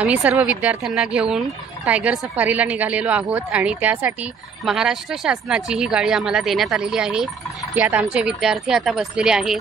आम्ही सर्व विद्यार्थ्यांना घेऊन टायगर सफारीला निघालेलो आहोत आणि त्यासाठी महाराष्ट्र शासनाची ही गाडी आम्हाला देण्यात आलेली आहे। यात आमचे विद्यार्थी आता बसलेले आहेत।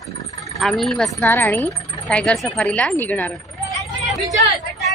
आम्ही बसणार आणि टायगर सफारीला निघणार।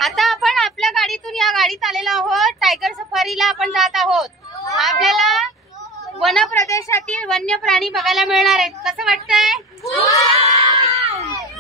आता आपण आपल्या गाडीतून या गाडीत आलेलो आहोत। टायगर सफारीला आपण जात आहोत। आपल्याला वन प्रदेशातील वन्य प्राणी बघायला मिळणार आहेत। कसं वाटतंय?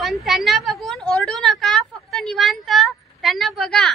पण त्यांना बघून ओरडू नका, फक्त निवांत त्यांना बघा।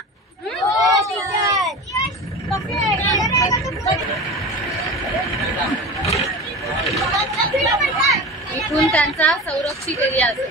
इथून त्यांचा संरक्षित एरिया असेल।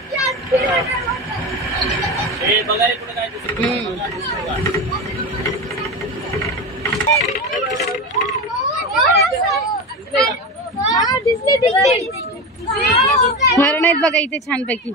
हरण आहेत बघा इथे छानपैकी।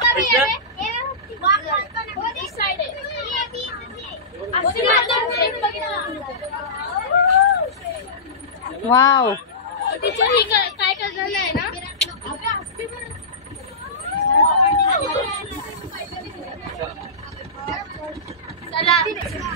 वाव, काय करणार आहे ना? चला,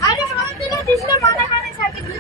अरे तुला दिसलं मला का नाही सांगितलं?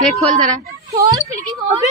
हे खोल जरा, खोल खिड़की खोल।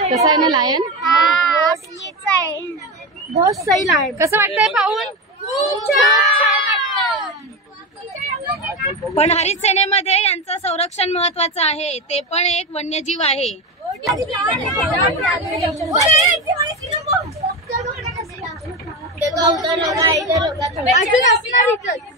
कसं आहे ना लायन? बहुत सही लायन। कसं वाटतंय पाहून? पण हरित सेनेमध्ये यांचं संरक्षण महत्वाचं आहे। ते पण एक वन्यजीव आहे।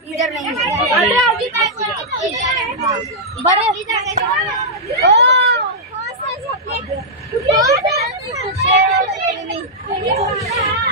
इधर नहीं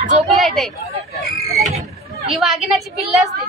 झोपलाय ते। ही वाघिणाची पिल्लं असते।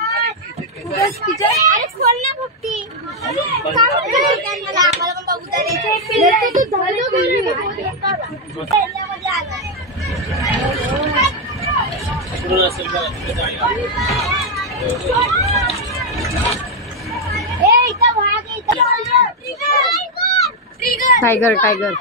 टायगर टायगर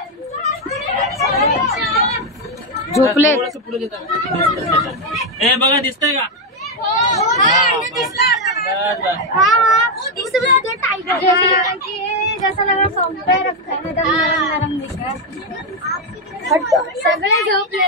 झोपले। बघा दिसतंय का? जैसा लग रहा सॉफ्टवेयर रखा है, नरम दिख रहा है। सगळे झोपले।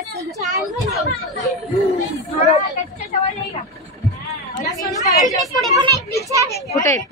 कुठे आहेत?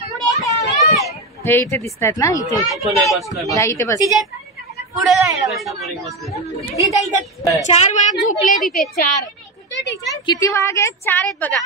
हे इथे दिसत आहेत ना, इथे या इथे बस। पुढे जायला 4 वाघ झोपले तिथे। 4 किती वाघ आहेत? 4 आहेत बघा।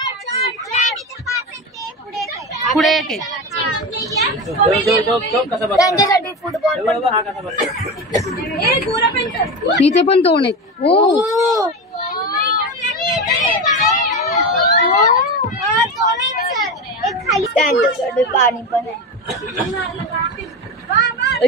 पुढे एक त्यांच्यासाठी फुटबॉल इथे पण 2 आहेत। हो त्यांच्याकडे पाणी पण आहे।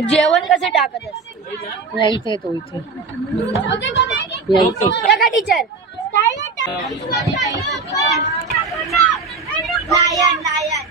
जेवण कसं टाकत असते? या इथे तो इथे या इथे का टीचर? लायन लायन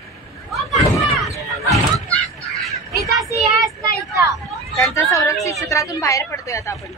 त्यांच्या संरक्षित क्षेत्रातून बाहेर पडतोय आता आपण।